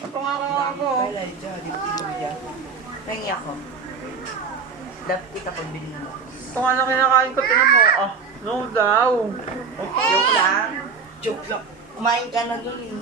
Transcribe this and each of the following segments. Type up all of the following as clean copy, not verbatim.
Ito nga ako. Wala dyan, di ba dyan? Pahingi ako. Dapat kita pag bilhin mo. Ito nga lang kinakain ko, tinan mo. Ah, no daw. Joke lang. Joke lang. Kumain ka na dun eh.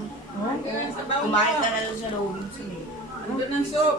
Kumain ka na dun sa Robinson eh. Andun ang soup.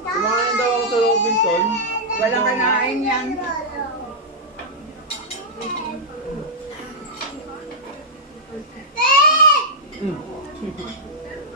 Kumain daw ako sa Robinson. Walang kanain yan.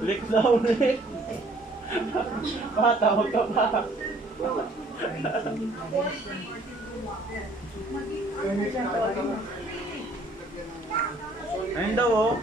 Lick daw, lick. Tawag ka pa. Ayun daw oh.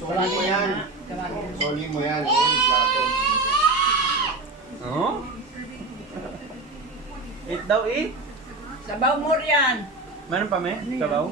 Soli mo yan. Soli mo yan. Yung plato. Oh? Eat daw, eat. Sabaw mo yan. Meron pa, me? Sabaw?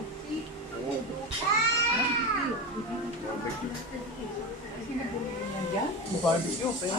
Barbecue, pero...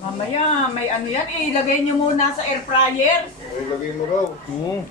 Mamaya, may ano yan eh. Ilagay nyo muna sa air fryer. Ay, lagay mo raw. Mm.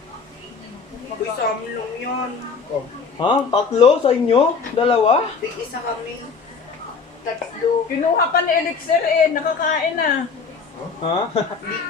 Uy, sa amin lang yan. Oh. Ha? Tatlo sa inyo? Dalawa? Tig-isa kami. Tatlo. Kinuha pa ni Elixir eh. Nakakain na. Ha?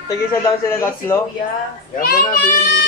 Tag-isa daw sila tatlo? Si Kuya. Yan mo na, bilhin mo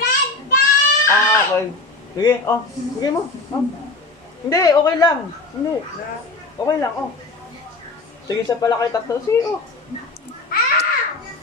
yan. Ah, okay. Sige, oh. Sige mo. Oh. Hindi, okay lang. Hindi. Okay lang, oh. Sige sa pala kay tatlo. Sige, oh.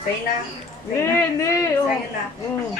Sa'yo na. Hindi, hindi. Oh. Sa'yo na. Mm.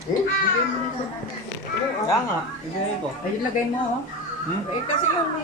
Hmm? Kaya nga. Bibigay ko. Ayun, lagay mo oh. Hmm? Eh kasi yung